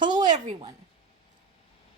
Hello, everyone.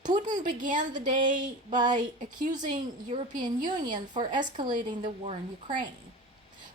Putin began the day by accusing European Union for escalating the war in Ukraine,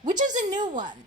which is a new one.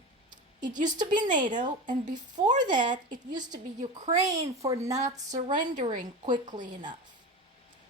It used to be NATO, and before that, it used to be Ukraine for not surrendering quickly enough.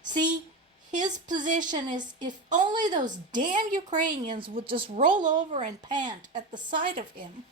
See, his position is if only those damn Ukrainians would just roll over and pant at the sight of him,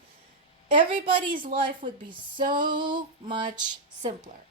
everybody's life would be so much simpler.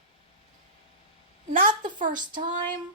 Not the first time,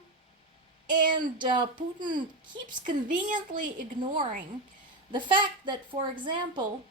and Putin keeps conveniently ignoring the fact that, for example,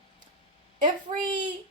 every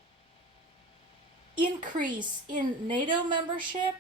increase in NATO membership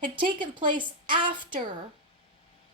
had taken place after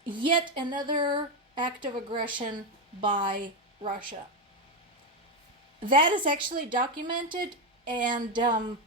yet another act of aggression by Russia. That is actually documented, and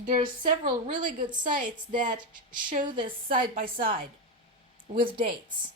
there's several really good sites that show this side by side with dates.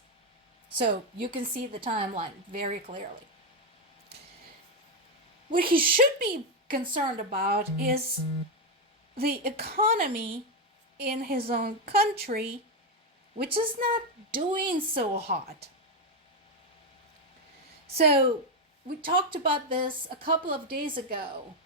So you can see the timeline very clearly. What he should be concerned about is the economy in his own country, which is not doing so hot. So we talked about this a couple of days ago.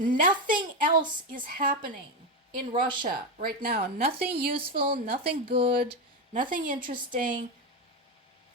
Nothing else is happening in Russia right now. Nothing useful, nothing good, nothing interesting.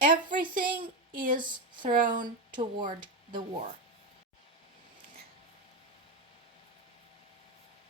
Everything is thrown toward the war.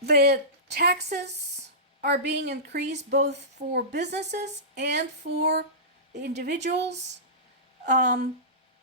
The taxes are being increased both for businesses and for individuals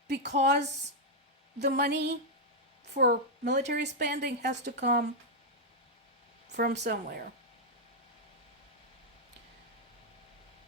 because the money for military spending has to come from somewhere.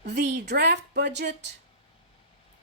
The draft budget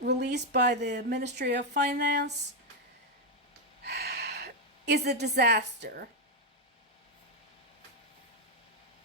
released by the Ministry of Finance is a disaster.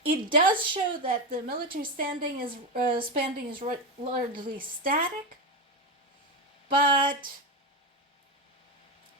It does show that the military spending is largely static, but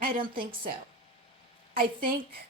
I don't think so. I think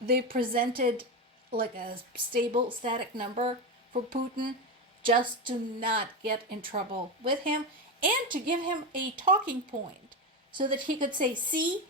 they presented like a stable, static number for Putin just to not get in trouble with him and to give him a talking point so that he could say, see,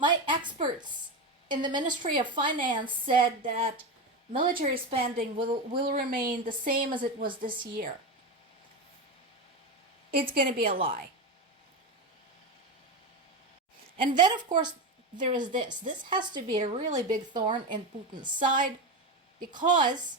my experts in the Ministry of Finance said that military spending will remain the same as it was this year. It's going to be a lie. And then, of course, there is this. This has to be a really big thorn in Putin's side because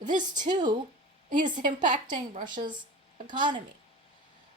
this too is impacting Russia's economy.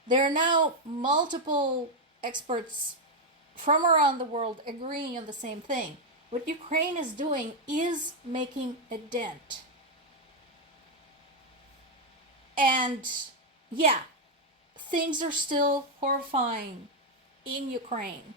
There are now multiple experts from around the world agreeing on the same thing. What Ukraine is doing is making a dent. And yeah, things are still horrifying in Ukraine.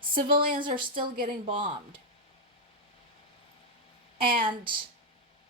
Civilians are still getting bombed. And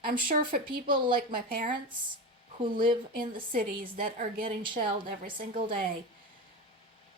I'm sure for people like my parents who live in the cities that are getting shelled every single day,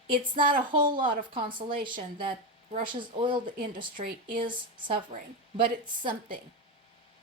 it's not a whole lot of consolation that Russia's oil industry is suffering. But it's something.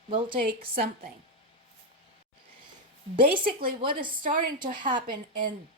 We'll take something. Basically, what is starting to happen, and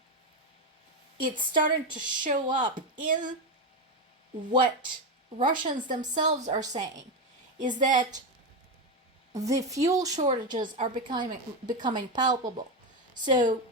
it's starting to show up in what Russians themselves are saying, is that the fuel shortages are becoming palpable. So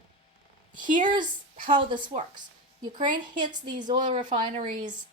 here's how this works. Ukraine hits these oil refineries,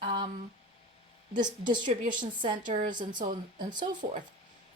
distribution centers, and so on and so forth.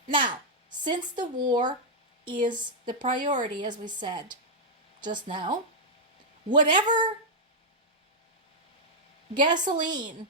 Now, since the war is the priority, as we said just now, whatever gasoline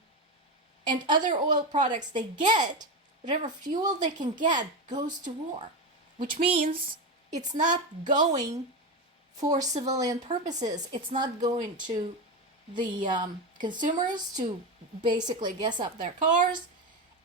and other oil products they get, whatever fuel they can get, goes to war. Which means it's not going for civilian purposes. It's not going to the consumers to basically gas up their cars.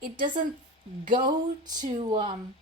It doesn't go to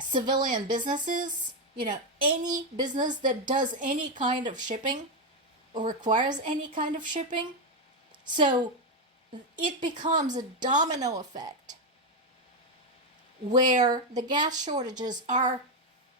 civilian businesses. Any business that does any kind of shipping or requires any kind of shipping. So it becomes a domino effect. where the gas shortages are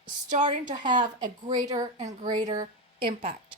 starting to have a greater and greater impact.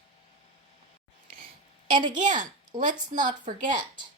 And again, let's not forget,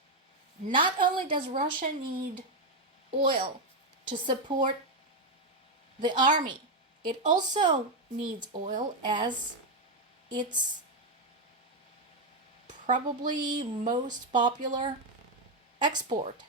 not only does Russia need oil to support the army, it also needs oil as its probably most popular export.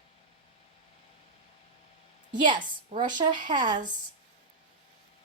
Yes, Russia has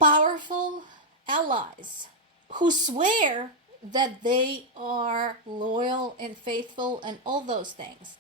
powerful allies who swear that they are loyal and faithful and all those things.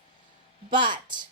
But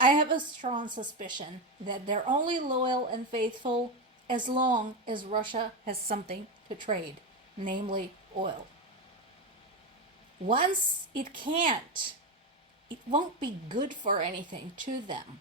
I have a strong suspicion that they're only loyal and faithful as long as Russia has something to trade, namely oil. Once it can't, it won't be good for anything to them.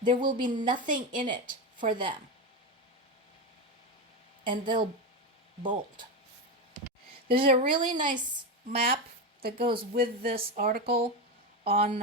There will be nothing in it for them. And they'll bolt. There's a really nice map that goes with this article on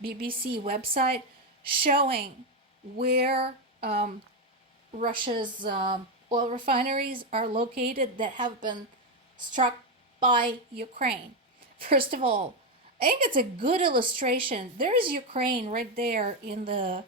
BBC website showing where Russia's oil refineries are located that have been struck by Ukraine. First of all, I think it's a good illustration. There is Ukraine right there in the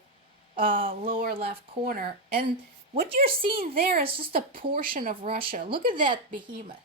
lower left corner. And what you're seeing there is just a portion of Russia. Look at that behemoth.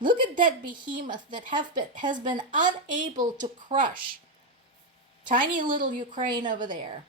Look at that behemoth that has been unable to crush tiny little Ukraine over there.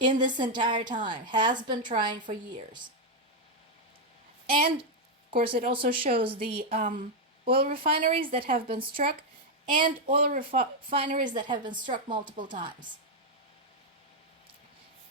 In this entire time, has been trying for years. And, of course, it also shows the oil refineries that have been struck and oil refineries that have been struck multiple times.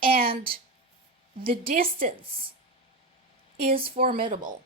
And the distance is formidable.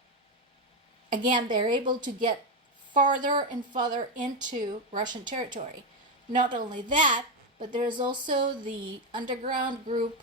Again, they're able to get farther and farther into Russian territory. Not only that, but there is also the underground group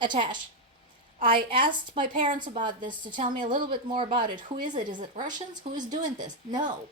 attached. I asked my parents about this to tell me a little bit more about it. Who is it? Is it Russians? Who is doing this? No.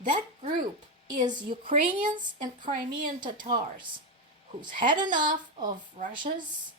That group is Ukrainians and Crimean Tatars who's had enough of Russia's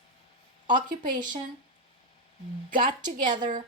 occupation, got together,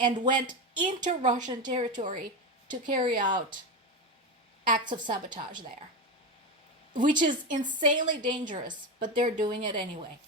and went into Russian territory to carry out acts of sabotage there, which is insanely dangerous, but they're doing it anyway.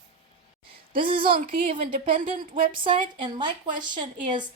This is on Kyiv Independent website, and my question is,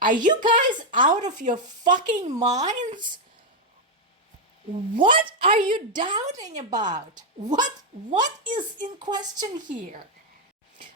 are you guys out of your fucking minds? What are you doubting about? What is in question here?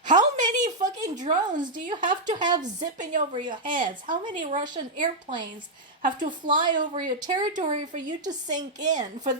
How many fucking drones do you have to have zipping over your heads? How many Russian airplanes have to fly over your territory for you to sink in? For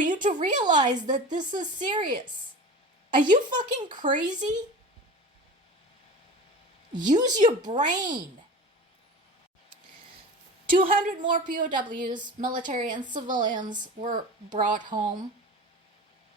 you to realize that this is serious. Are you fucking crazy? Use your brain. 200 more POWs, military and civilians, were brought home.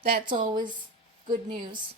That's always good news.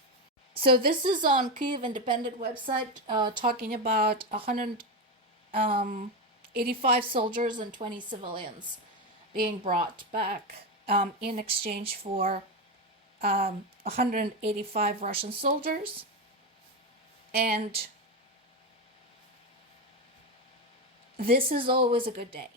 So this is on Kyiv Independent website talking about 185 soldiers and 20 civilians being brought back in exchange for 185 Russian soldiers. And this is always a good day.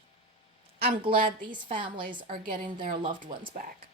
I'm glad these families are getting their loved ones back.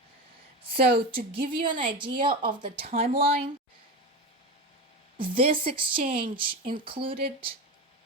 So to give you an idea of the timeline, this exchange included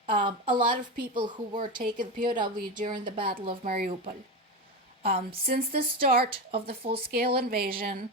a lot of people who were taken POW during the Battle of Mariupol. Since the start of the full-scale invasion,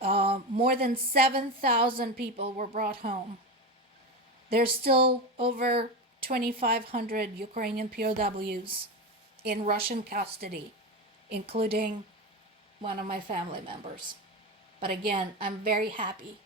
more than 7,000 people were brought home. There's still over 2,500 Ukrainian POWs in Russian custody, including one of my family members. But again, I'm very happy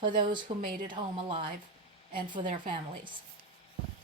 for those who made it home alive and for their families.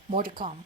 More to come.